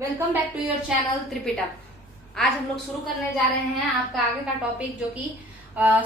Welcome back to your channel Tripita. आज हम लोग शुरू करने जा रहे हैं आपका आगे का टॉपिक, जो कि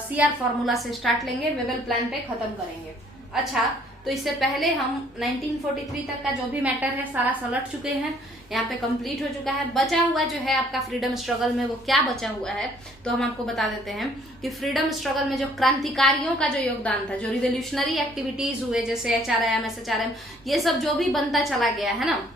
सीआर फॉर्मूला से स्टार्ट लेंगे, वेबल प्लान पे खत्म करेंगे। अच्छा, तो इससे पहले हम 1943 तक का जो भी मैटर है सारा सलट चुके हैं, यहाँ पे कंप्लीट हो चुका है। बचा हुआ जो है आपका फ्रीडम स्ट्रगल में, वो क्या बचा हुआ है तो हम आपको बता देते हैं कि फ्रीडम स्ट्रगल में जो क्रांतिकारियों का जो योगदान था, जो रिवोल्यूशनरी एक्टिविटीज हुए, जैसे HRM, SHRM, ये सब जो भी बनता चला गया है ना,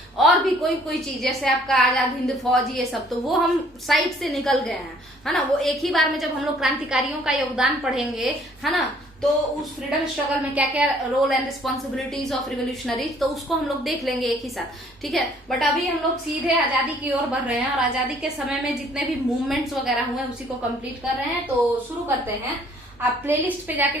और भी कोई चीज जैसे आपका आजाद हिंद फौज, ये सब तो वो हम साइड से निकल गए हैं, है ना। वो एक ही बार में जब हम लोग क्रांतिकारियों का योगदान पढ़ेंगे, है ना, तो उस फ्रीडम स्ट्रगल में क्या क्या role and responsibilities of revolutionaries, तो उसको हम लोग देख लेंगे एक ही साथ, ठीक है। बट अभी हम लोग सीधे आजादी की ओर बढ़ रहे हैं, और आजादी के समय में जितने भी मूवमेंट्स वगैरह हुए उसी को कंप्लीट कर रहे हैं। तो शुरू करते हैं। आप प्लेलिस्ट पे जाके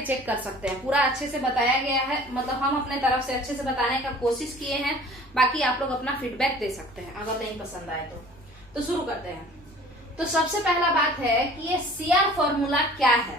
चेक कर सकते हैं, पूरा अच्छे से बताया गया है, मतलब हम अपने तरफ से अच्छे से बताने का कोशिश किए हैं। बाकी आप लोग अपना फीडबैक दे सकते हैं अगर नहीं पसंद आए तो शुरू करते हैं। तो सबसे पहला बात है कि ये सीआर फॉर्मूला क्या है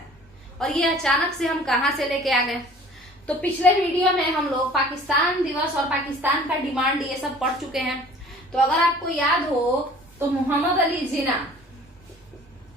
और ये अचानक से हम कहां से लेके आ गए। तो पिछले वीडियो में हम लोग पाकिस्तान दिवस और पाकिस्तान का डिमांड ये सब पढ़ चुके हैं। तो अगर आपको याद हो तो मोहम्मद अली जिन्ना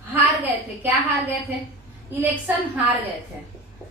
हार गए थे। क्या हार गए थे? इलेक्शन हार गए थे,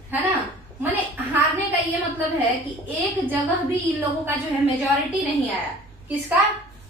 है ना। माने हारने का ये मतलब है कि एक जगह भी इन लोगों का जो है मेजॉरिटी नहीं आया। किसका?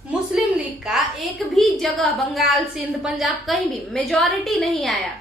मुस्लिम लीग का एक भी जगह, बंगाल, सिंध, पंजाब, कहीं भी मेजॉरिटी नहीं आया,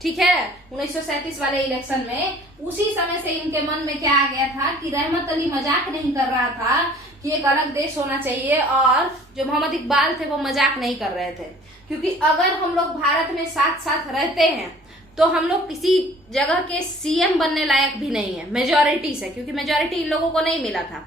ठीक है। 1937 वाले इलेक्शन में उसी समय से इनके मन में क्या आ गया था कि रहमत अली मजाक नहीं कर रहा था कि एक अलग देश होना चाहिए, और जो मोहम्मद इकबाल थे वो मजाक नहीं कर रहे थे। क्योंकि अगर हम लोग भारत में साथ साथ रहते हैं तो हम लोग किसी जगह के सीएम बनने लायक भी नहीं है मेजॉरिटी से, क्योंकि मेजॉरिटी इन लोगों को नहीं मिला था।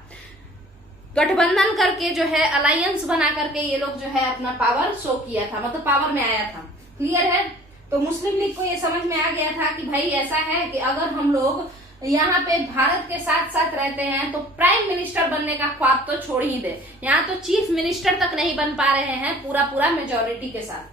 गठबंधन करके जो है, अलायंस बना करके ये लोग जो है अपना पावर शो किया था, मतलब पावर में आया था। क्लियर है? तो मुस्लिम लीग को ये समझ में आ गया था कि भाई ऐसा है कि अगर हम लोग यहाँ पे भारत के साथ साथ रहते हैं तो प्राइम मिनिस्टर बनने का ख्वाब तो छोड़ ही दे, यहाँ तो चीफ मिनिस्टर तक नहीं बन पा रहे हैं पूरा मेजॉरिटी के साथ।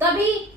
तभी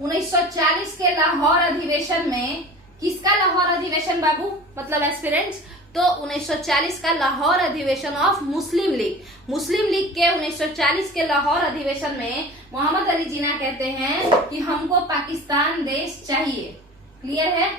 1940 के लाहौर अधिवेशन में, किसका लाहौर अधिवेशन बाबू, मतलब एस्पिरेंट्स, तो 1940 का लाहौर अधिवेशन ऑफ मुस्लिम लीग के 1940 के लाहौर अधिवेशन में मोहम्मद अली जिन्ना कहते हैं कि हमको पाकिस्तान देश चाहिए। क्लियर है?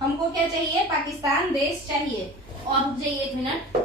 हमको क्या चाहिए? पाकिस्तान देश चाहिए। और रुक जाइए एक मिनट।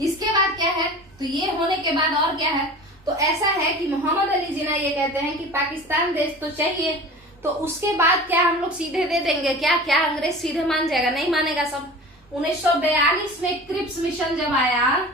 इसके बाद क्या है? तो ये होने के बाद और क्या है? तो ऐसा है कि मोहम्मद अली जिन्ना ये कहते हैं कि पाकिस्तान देश तो चाहिए, तो उसके बाद क्या हम लोग सीधे दे देंगे क्या? क्या अंग्रेज सीधे मान जाएगा? नहीं मानेगा सब। 1942 में क्रिप्स मिशन जब आया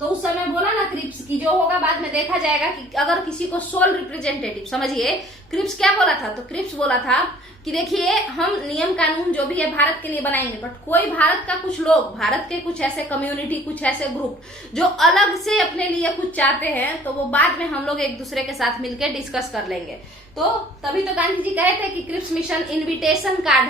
तो उस समय बोला ना क्रिप्स की जो होगा बाद में देखा जाएगा कि अगर किसी को सोल रिप्रेजेंटेटिव, समझिए क्रिप्स क्या बोला था, तो क्रिप्स बोला था कि देखिए हम नियम कानून जो भी है भारत के लिए बनाएंगे, बट कोई भारत का कुछ लोग, भारत के कुछ ऐसे कम्युनिटी, कुछ ऐसे ग्रुप जो अलग से अपने लिए कुछ चाहते हैं, तो वो बाद में हम लोग एक दूसरे के साथ मिलकर डिस्कस कर लेंगे। तो तभी तो गांधी जी कहे थे कि क्रिप्स मिशन इन्विटेशन कार्ड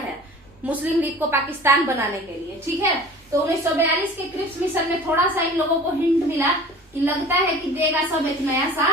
है मुस्लिम लीग को पाकिस्तान बनाने के लिए, ठीक है। तो 1942 के क्रिप्स मिशन में थोड़ा सा इन लोगों को हिंट मिला कि लगता है कि देगा सब एक नया सा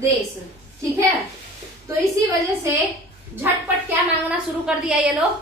देश, ठीक है। तो इसी वजह से झटपट क्या मांगना शुरू कर दिया ये लोग,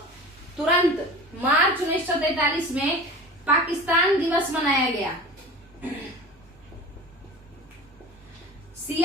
तुरंत मार्च 1943 में पाकिस्तान दिवस मनाया गया। सी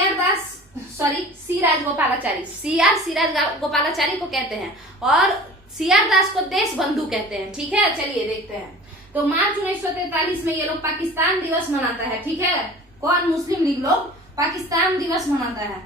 राजगोपालाचारी को कहते हैं, और सीआर दास को देश बंधु कहते हैं, ठीक है। चलिए देखते हैं। तो मार्च 1943 में ये लोग पाकिस्तान दिवस मनाता है, ठीक है। कौन? मुस्लिम लीग लोग पाकिस्तान दिवस मनाता है।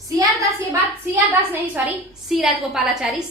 सी राजगोपालाचारी,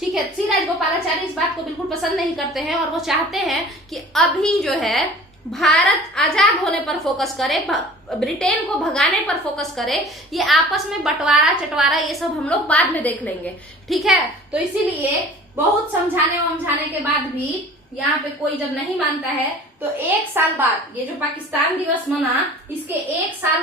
ठीक है। सी राजगोपालाचारी इस बात को बिल्कुल पसंद नहीं करते हैं, और वो चाहते हैं कि अभी जो है भारत आजाद होने पर फोकस करे, ब्रिटेन को भगाने पर फोकस करे, ये आपस में बंटवारा चटवारा ये सब हम लोग बाद में देख लेंगे, ठीक है। तो इसीलिए बहुत समझाने वमझाने के बाद भी यहाँ पे कोई जब नहीं मानता है, तो एक साल बाद ये जो पाकिस्तान दिवस मना, इसके एक साल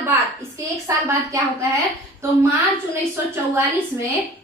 बाद क्या होता है, तो मार्च 1944 में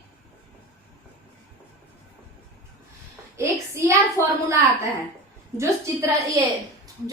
एक सीआर फॉर्मूला आता है, जो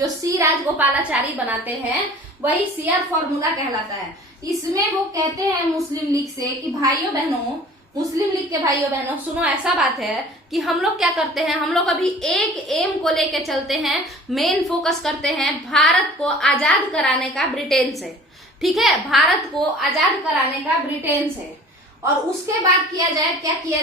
सी राजगोपालाचारी बनाते हैं, वही सीआर फॉर्मूला कहलाता है। इसमें वो कहते हैं मुस्लिम लीग से कि भाइयों बहनों, मुस्लिम लीग के भाइयों बहनों सुनो, ऐसा बात है कि हम लोग क्या करते हैं, हम लोग अभी एक एम को लेके चलते हैं, मेन फोकस करते हैं भारत को आजाद कराने का ब्रिटेन से। ठीक है, भारत को आजाद कराने का ब्रिटेन से। और उसके बाद किया जाए, क्या किया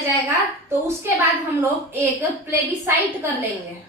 जाएगा, तो उसके बाद हम लोग एक प्लेबिसाइट कर लेंगे,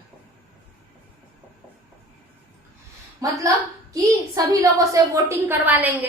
मतलब कि सभी लोगों से वोटिंग करवा लेंगे।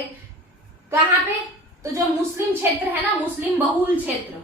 कहाँ पे, तो जो मुस्लिम क्षेत्र है ना, मुस्लिम बहुल क्षेत्र,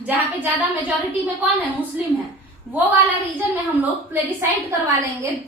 जहां पे ज्यादा मेजोरिटी में कौन है, मुस्लिम है, वो वाला रीजन में हम लोग प्लेबिसाइट करवा लेंगे।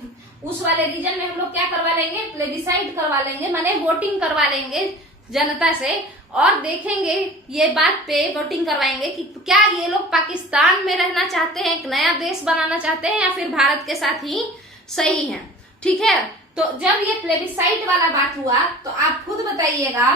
उस वाले रीजन में हम लोग क्या करवा लेंगे, प्लेबिसाइट करवा लेंगे, माने वोटिंग करवा लेंगे जनता से, और देखेंगे ये बात पे वोटिंग करवाएंगे कि क्या ये लोग पाकिस्तान में रहना चाहते हैं, एक नया देश बनाना चाहते हैं, या फिर भारत के साथ ही सही है। ठीक है, तो जब ये प्लेबिसाइट वाला बात हुआ तो आप खुद बताइएगा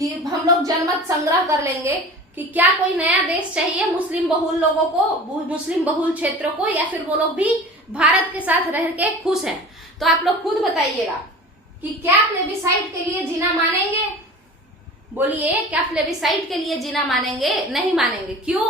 कि हम लोग जनमत संग्रह कर लेंगे कि क्या कोई नया देश चाहिए मुस्लिम बहुल लोगों को, मुस्लिम बहुल क्षेत्रों को, या फिर वो लोग भी भारत के साथ रह के खुश हैं। तो आप लोग खुद बताइएगा कि क्या प्लेबिसाइट के लिए जीना मानेंगे, बोलिए, क्या प्लेबिसाइट के लिए जीना मानेंगे, नहीं मानेंगे। क्यों,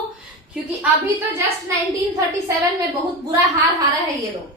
क्योंकि अभी तो जस्ट 1937 में बहुत बुरा हार हारा है ये लोग,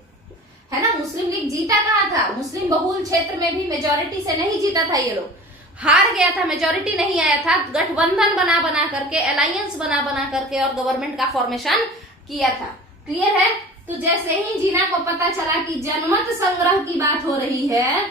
है ना। मुस्लिम लीग जीता कहाँ था, मुस्लिम बहुल क्षेत्र में भी मेजोरिटी से नहीं जीता था, ये लोग हार गया था, मेजोरिटी नहीं आया था, गठबंधन बना बना करके, अलायंस बना बना करके और गवर्नमेंट का फॉर्मेशन किया था। क्लियर है। तो जैसे ही जीना को पता चला कि जनमत संग्रह की बात हो रही है,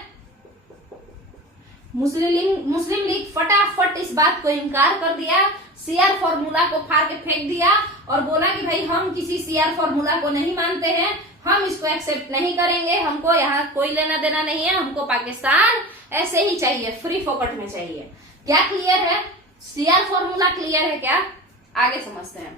मुस्लिम लीग फटाफट इस बात को इनकार कर दिया, सीआर फॉर्मूला को फाड़ के फेंक दिया और बोला कि भाई हम किसी सीआर फॉर्मूला को नहीं मानते हैं, हम इसको एक्सेप्ट नहीं करेंगे, हमको यहाँ कोई लेना देना नहीं है, हमको पाकिस्तान ऐसे ही चाहिए, फ्री फोकट में चाहिए। क्या क्लियर है, सीआर फॉर्मूला क्लियर है क्या, आगे समझते हैं।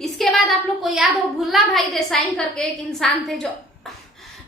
इसके बाद आप लोग को याद हो, भुल्ला भाई देसाई करके एक इंसान थे, जो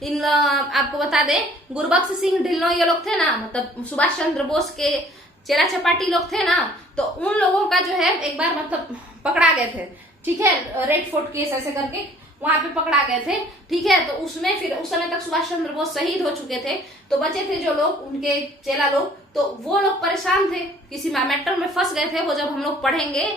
आपको बता दें, गुरबख्श सिंह ढिल्लों ये लोग थे ना, मतलब सुभाष चंद्र बोस के चेला चपाटी लोग थे ना, तो उन लोगों का जो है एक बार मतलब पकड़ा गए थे। ठीक है, रेड फोर्ट केस ऐसे करके वहां पे पकड़ा गए थे। ठीक है, तो उसमें फिर उस समय तक सुभाष चंद्र बोस शहीद हो चुके थे, तो बचे थे जो लोग, उनके चेला लोग, तो वो लोग परेशान थे, किसी मैटर में फंस गए थे। वो जब हम लोग पढ़ेंगे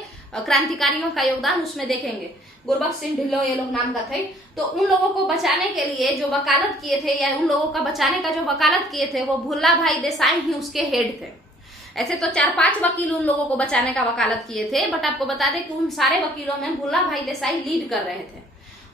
क्रांतिकारियों का योगदान, उसमें देखेंगे। गुरबख्श सिंह ढिल्लों ये लोग नाम का थे। तो उन लोगों को बचाने के लिए जो वकालत किए थे, या उन लोगों का बचाने का जो वकालत किए थे, वो भुल्ला भाई देसाई ही उसके हेड थे। ऐसे तो 4-5 वकील उन लोगों को बचाने का वकालत किए थे, बट आपको बता दें कि उन सारे वकीलों में भुल्ला भाई देसाई लीड कर रहे थे,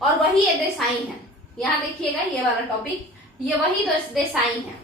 और वही ये देसाई है। यहाँ देखिएगा ये वाला टॉपिक, ये वही देसाई है।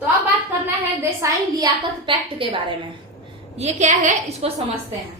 तो अब बात करना है देसाई लियाकत पैक्ट के बारे में। ये क्या है, इसको समझते हैं।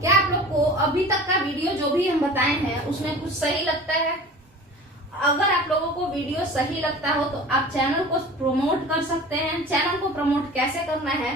क्या आप लोग को अभी तक का वीडियो जो भी हम बताए हैं उसमें कुछ सही लगता है? अगर आप लोगों को वीडियो सही लगता हो तो आप चैनल को प्रमोट कर सकते हैं। चैनल को प्रमोट कैसे करना है,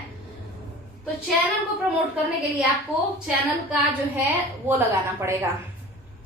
तो चैनल को प्रमोट करने के लिए आपको चैनल का जो है वो लगाना पड़ेगा,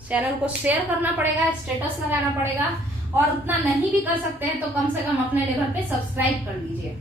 चैनल को शेयर करना पड़ेगा, स्टेटस लगाना पड़ेगा, और उतना नहीं भी कर सकते हैं तो कम से कम अपने लेवल पे सब्सक्राइब कर लीजिए।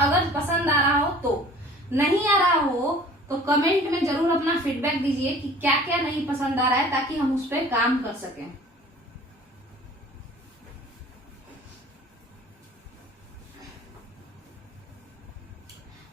अगर पसंद आ रहा हो तो, नहीं आ रहा हो तो कमेंट में जरूर अपना फीडबैक दीजिए कि क्या क्या नहीं पसंद आ रहा है, ताकि हम उस पर काम कर सकें।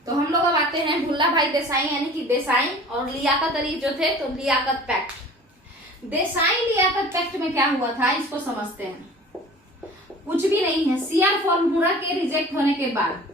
तो हम लोग अब आते हैं भुल्ला भाई देसाई यानी कि देसाई और लियाकत अली जो थे, तो लियाकत पैक्ट। देसाई लियाकत पैक्ट में क्या हुआ था इसको समझते हैं। कुछ भी नहीं है, सीआर फॉर्मूला के रिजेक्ट होने के बाद,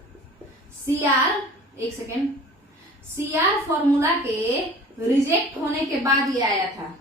सीआर फॉर्मूला के रिजेक्ट होने के बाद ये आया था,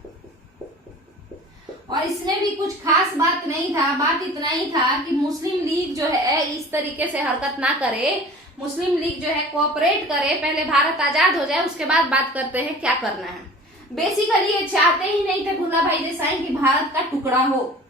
और इसमें भी कुछ खास बात नहीं था। बात इतना ही था कि मुस्लिम लीग जो है इस तरीके से हरकत ना करे, मुस्लिम लीग जो है कोऑपरेट करे, पहले भारत आजाद हो जाए उसके बाद बात करते हैं क्या करना है। बेसिकली ये चाहते ही नहीं थे भुल्ला भाई देसाई कि भारत का टुकड़ा हो,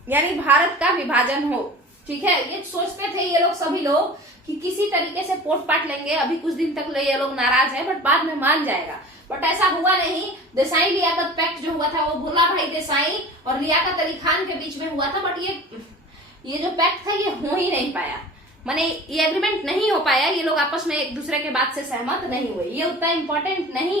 यानी भारत का विभाजन हो। ठीक है, ये सोचते थे ये लोग, सभी लोग, कि किसी तरीके से पोट पाट लेंगे। अभी कुछ दिन तक ये लोग नाराज है, बट बाद में मान जाएगा, बट ऐसा हुआ नहीं। देसाई लियाकत पैक्ट जो हुआ था वो भुल्ला भाई देसाई और लियाकत अली खान के बीच में हुआ था, बट ये जो पैक्ट था ये हो ही नहीं पाया, माने ये एग्रीमेंट नहीं हो पाया। ये लोग आपस में एक दूसरे के बात से सहमत नहीं हुए। ये उतना इम्पोर्टेंट नहीं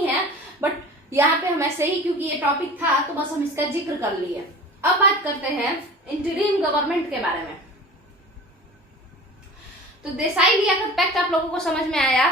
है, बट यहाँ पे हम ऐसे ही, क्योंकि ये टॉपिक था तो बस हम इसका जिक्र कर लिए। अब बात करते हैं इंटरिम गवर्नमेंट के बारे में। तो देसाई लियाकत पैक्ट आप लोगों को समझ में आया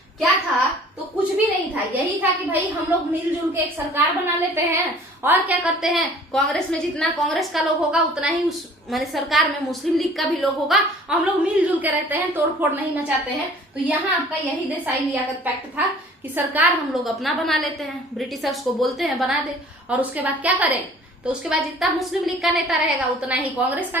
क्या था? तो कुछ भी नहीं था, यही था कि भाई हम लोग मिलजुल के एक सरकार बना लेते हैं और क्या करते हैं, कांग्रेस में जितना कांग्रेस का लोग होगा उतना ही उस माने सरकार में मुस्लिम लीग का भी लोग होगा और हम लोग मिलजुल के रहते हैं, तोड़फोड़ नहीं मचाते हैं। तो यहाँ आपका यही देसाई लियाकत पैक्ट था कि सरकार हम लोग अपना बना लेते हैं, ब्रिटिशर्स को बोलते हैं बना दे, और उसके बाद क्या करें, तो उसके बाद जितना मुस्लिम लीग का नेता रहेगा उतना ही कांग्रेस का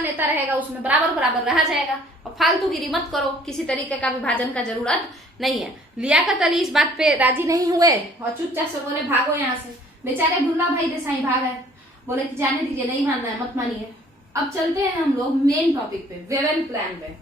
नेता रहेगा, उसमें बराबर बराबर रहा जाएगा। और फालतूगिरी मत करो, किसी तरीके का विभाजन का जरूरत नहीं है। लियाकत अली इस बात पे राजी नहीं हुए और चुपचाप से बोले भागो यहाँ से। बेचारे भुल्ला भाई देसाई भाग गए, बोले कि जाने दीजिए, नहीं मानना है मत मानिए। अब चलते हैं हम लोग मेन टॉपिक पे, वेवेल प्लान पे।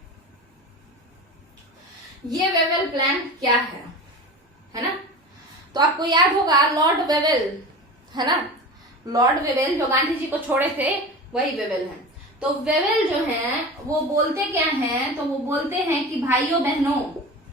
ये वेवेल प्लान क्या है ना? तो आपको याद होगा लॉर्ड वेवेल, है ना, लॉर्ड वेवेल जो गांधी जी को छोड़े थे वही वेवेल है। तो वेवेल जो है वो बोलते क्या हैं, तो वो बोलते हैं कि भाइयों बहनों,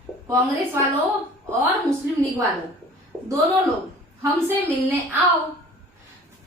कांग्रेस वालों और मुस्लिम लीग वालों दोनों लोग हमसे मिलने आओ।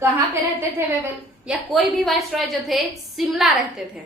कहाँ पे रहते थे वेवेल, या कोई भी वाइसरॉय जो थे शिमला रहते थे,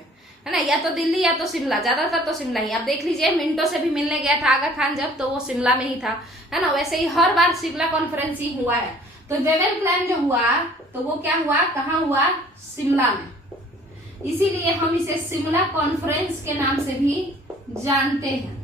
है ना, या तो दिल्ली या तो शिमला, ज्यादातर तो शिमला ही। आप देख लीजिए मिंटो से भी मिलने गया था आगा खान जब, तो वो शिमला में ही था, है ना। वैसे ही हर बार शिमला कॉन्फ्रेंस ही हुआ है। तो वेवेल प्लान जो हुआ तो वो क्या हुआ, कहाँ हुआ, शिमला में। इसीलिए हम इसे शिमला कॉन्फ्रेंस के नाम से भी जानते हैं।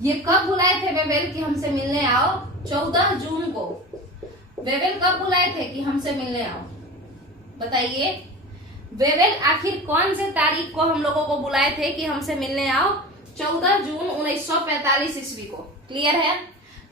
ये कब बुलाए थे वेवेल कि हमसे मिलने आओ? 14 जून को। वेवेल कब बुलाए थे कि हमसे मिलने आओ, बताइए। वेवेल आखिर कौन से तारीख को हम लोगों को बुलाए थे कि हमसे मिलने आओ? 14 जून 1945 ईस्वी को। क्लियर है?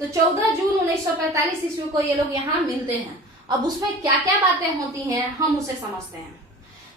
तो 14 जून 1945 ईस्वी को ये लोग यहाँ मिलते हैं। अब उसमें क्या क्या बातें होती हैं हम उसे समझते हैं।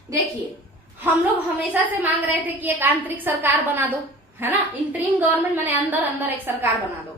देखिए, हम लोग हमेशा से मांग रहे थे कि एक आंतरिक सरकार बना दो, है ना, इंटरिम गवर्नमेंट माने अंदर अंदर एक सरकार बना दो।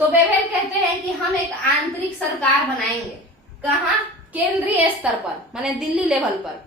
तो वेवेल कहते हैं कि हम एक आंतरिक सरकार बनाएंगे। कहाँ? केंद्रीय स्तर पर, माने दिल्ली लेवल पर,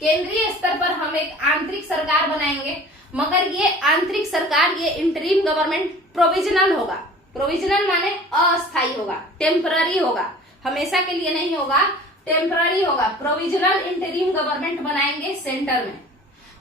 केंद्रीय स्तर पर हम एक आंतरिक सरकार बनाएंगे। मगर ये आंतरिक सरकार, ये इंटरिम गवर्नमेंट प्रोविजनल होगा। प्रोविजनल माने अस्थायी होगा, टेम्पररी होगा, हमेशा के लिए नहीं होगा, टेम्पररी होगा। प्रोविजनल इंटरिम गवर्नमेंट बनाएंगे सेंटर में।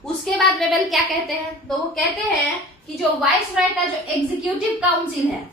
उसके बाद वेवेल क्या कहते हैं, तो वो कहते हैं कि जो वाइसरॉय का जो एग्जीक्यूटिव काउंसिल है,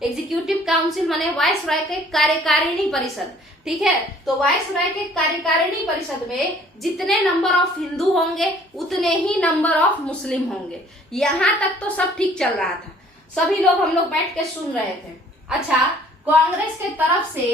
एग्जीक्यूटिव काउंसिल माने वाइसरॉय के कार्यकारिणी परिषद, ठीक है। तो वाइसरॉय के कार्यकारिणी परिषद में जितने नंबर ऑफ हिंदू होंगे उतने ही नंबर ऑफ मुस्लिम होंगे। यहां तक तो सब ठीक चल रहा था, सभी लोग हम लोग बैठ के सुन रहे थे। अच्छा, कांग्रेस के तरफ से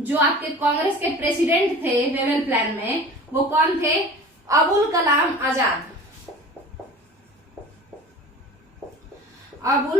जो आपके कांग्रेस के प्रेसिडेंट थे वेवेल प्लान में, वो कौन थे? अबुल कलाम आजाद,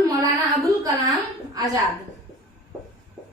मौलाना अबुल कलाम आजाद,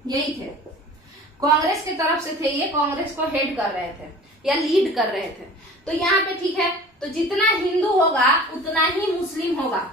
यही थे। कांग्रेस के तरफ से थे ये, कांग्रेस को हेड कर रहे थे या लीड कर रहे थे। तो यहाँ पे ठीक है, तो जितना हिंदू होगा उतना ही मुस्लिम होगा।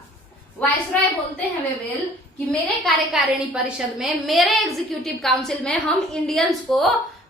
वाइसरॉय बोलते हैं वेवेल कि मेरे कार्यकारिणी परिषद में, मेरे एग्जीक्यूटिव काउंसिल में हम इंडियंस को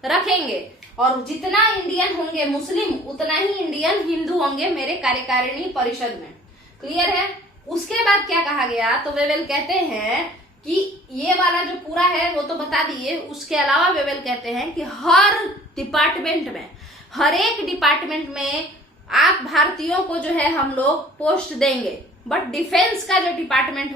रखेंगे और जितना इंडियन होंगे मुस्लिम उतना ही इंडियन हिंदू होंगे मेरे कार्यकारिणी परिषद में। क्लियर है? उसके बाद क्या कहा गया, तो वेवेल कहते हैं कि ये वाला जो पूरा है वो तो बता दिए। उसके अलावा वेवेल कहते हैं कि हर डिपार्टमेंट में, हर एक डिपार्टमेंट में आप भारतीयों को जो है हम लोग पोस्ट देंगे, बट डिफेंस का जो डिपार्टमेंट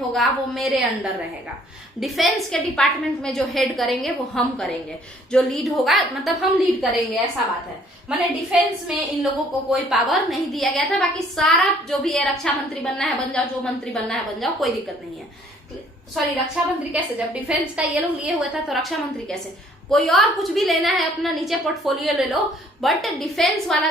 होगा वो मेरे अंडर रहेगा। डिफेंस के डिपार्टमेंट में जो हेड करेंगे वो हम करेंगे, जो लीड होगा मतलब हम लीड करेंगे, ऐसा बात है। माने डिफेंस में इन लोगों को कोई पावर नहीं दिया गया था। बाकी सारा जो भी है, रक्षा मंत्री बनना है बन जाओ, जो मंत्री बनना है बन जाओ, कोई दिक्कत नहीं है। सॉरी, रक्षा मंत्री कैसे, जब डिफेंस का ये लोग लिए हुए था तो रक्षा मंत्री कैसे? कोई और कुछ भी लेना है अपना नीचे पोर्टफोलियो ले लो, बट डिफेंस वाला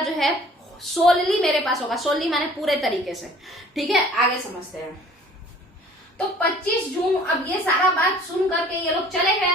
जो है सोलली मेरे पास होगा। सोलली माने पूरे तरीके से, ठीक है। आगे समझते हैं। तो 25 जून, अब ये सारा बात सुन करके ये लोग चले गए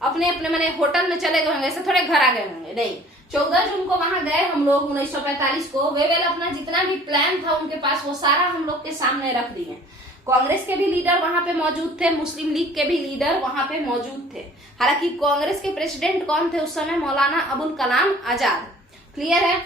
अपने अपने माने होटल में चले गए होंगे, ऐसे थोड़े घर आ गए होंगे, नहीं। 14 जून को वहां गए हम लोग 1945 को। वेवेल अपना जितना भी प्लान था उनके पास वो सारा हम लोग के सामने रख दिए। कांग्रेस के भी लीडर वहां पे मौजूद थे, मुस्लिम लीग के भी लीडर वहां पे मौजूद थे। हालांकि कांग्रेस के प्रेसिडेंट कौन थे उस समय? मौलाना अबुल कलाम आजाद। क्लियर है?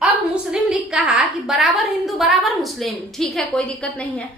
अब मुस्लिम लीग कहा कि बराबर हिंदू बराबर मुस्लिम, ठीक है, कोई दिक्कत नहीं है।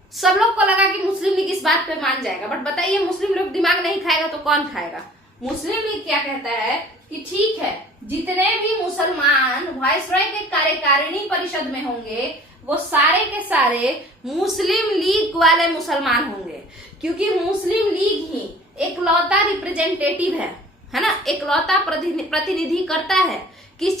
सब लोग को लगा कि मुस्लिम लीग इस बात पे मान जाएगा, बट बताइए मुस्लिम लोग दिमाग नहीं खाएगा तो कौन खाएगा? मुस्लिम लीग क्या कहता है कि ठीक है, जितने भी मुसलमान वाइसरॉय के कार्यकारिणी परिषद में होंगे वो सारे के सारे मुस्लिम लीग वाले मुसलमान होंगे, क्योंकि मुस्लिम लीग ही एकलौता रिप्रेजेंटेटिव है ना, एकलौता प्रतिनिधि करता है किस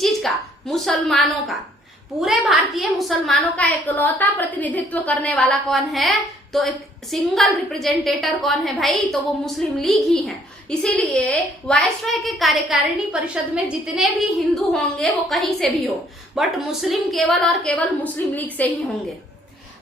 चीज का, मुसलमानों का। पूरे भारतीय मुसलमानों का एकलौता प्रतिनिधित्व करने वाला कौन है, तो एक सिंगल रिप्रेजेंटेटर कौन है भाई, तो वो मुस्लिम लीग ही है। इसीलिए वायसराय के कार्यकारिणी परिषद में जितने भी हिंदू होंगे वो कहीं से भी हो, बट मुस्लिम केवल और केवल मुस्लिम लीग से ही होंगे।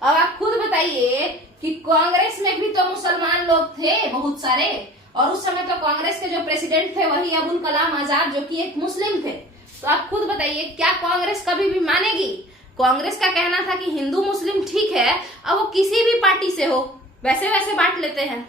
अब आप खुद बताइए कि कांग्रेस में भी तो मुसलमान लोग थे बहुत सारे, और उस समय तो कांग्रेस के जो प्रेसिडेंट थे वही अबुल कलाम आजाद, जो कि एक मुस्लिम थे। तो आप खुद बताइए, क्या कांग्रेस कभी भी मानेगी? कांग्रेस का कहना था कि हिंदू मुस्लिम ठीक है, अब वो किसी भी पार्टी से हो वैसे वैसे बांट लेते हैं,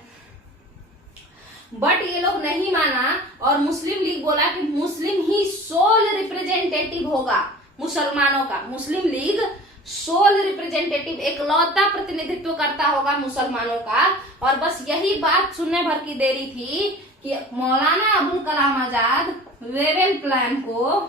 बट ये लोग नहीं माना और मुस्लिम लीग बोला कि मुस्लिम ही सोल रिप्रेजेंटेटिव होगा मुसलमानों का। मुस्लिम लीग सोल रिप्रेजेंटेटिव, एकलौता प्रतिनिधित्व करता होगा मुसलमानों का। और बस यही बात सुनने भर की देरी थी कि मौलाना अबुल कलाम आजाद वेवेल प्लान को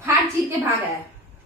फाड़ चीर के भाग गए,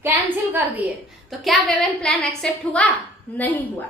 कैंसिल कर दिए। तो क्या वेवेल प्लान एक्सेप्ट हुआ? नहीं हुआ।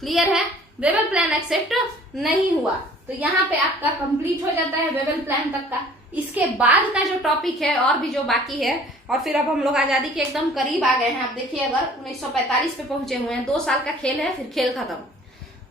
क्लियर है, वेवेल प्लान एक्सेप्ट नहीं हुआ। तो यहाँ पे आपका कंप्लीट हो जाता है वेवेल प्लान तक का। इसके बाद का जो टॉपिक है और भी जो बाकी है, और फिर अब हम लोग आजादी के एकदम करीब आ गए हैं। आप देखिए, अगर 1945 पे पहुंचे हुए हैं, 2 साल का खेल है, फिर खेल खत्म।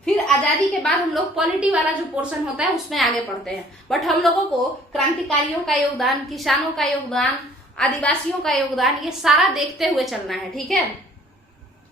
फिर आजादी के बाद हम लोग पॉलिटी वाला जो पोर्शन होता है उसमें आगे पढ़ते हैं। बट हम लोगों को क्रांतिकारियों का योगदान, किसानों का योगदान, आदिवासियों का योगदान, ये सारा देखते हुए चलना है, ठीक है।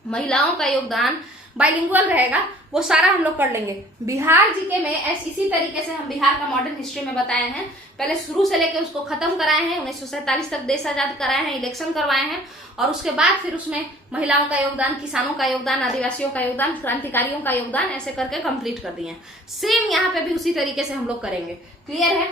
महिलाओं का योगदान बाइलिंगुअल रहेगा, वो सारा हम लोग कर लेंगे। बिहार जीके में इसी तरीके से हम बिहार का मॉडर्न हिस्ट्री में बताए हैं, पहले शुरू से लेकर उसको खत्म कराए हैं, 1947 तक देश आजाद कराए हैं, इलेक्शन करवाए हैं, और उसके बाद फिर उसमें महिलाओं का योगदान, किसानों का योगदान, आदिवासियों का योगदान, क्रांतिकारियों का योगदान, ऐसे करके कंप्लीट कर दिए हैं। सेम यहाँ पे भी उसी तरीके से हम लोग करेंगे। क्लियर है?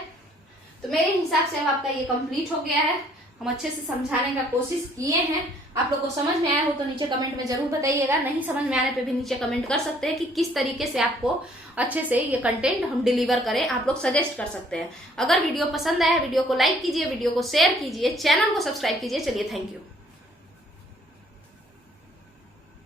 तो मेरे हिसाब से अब आपका ये कंप्लीट हो गया है। हम अच्छे से समझाने का कोशिश किए हैं। आप लोग को समझ में आया हो तो नीचे कमेंट में जरूर बताइएगा। नहीं समझ में आने पे भी नीचे कमेंट कर सकते हैं कि किस तरीके से आपको अच्छे से ये कंटेंट हम डिलीवर करें, आप लोग सजेस्ट कर सकते हैं। अगर वीडियो पसंद आया, वीडियो को लाइक कीजिए, वीडियो को शेयर कीजिए, चैनल को सब्सक्राइब कीजिए। चलिए, थैंक यू।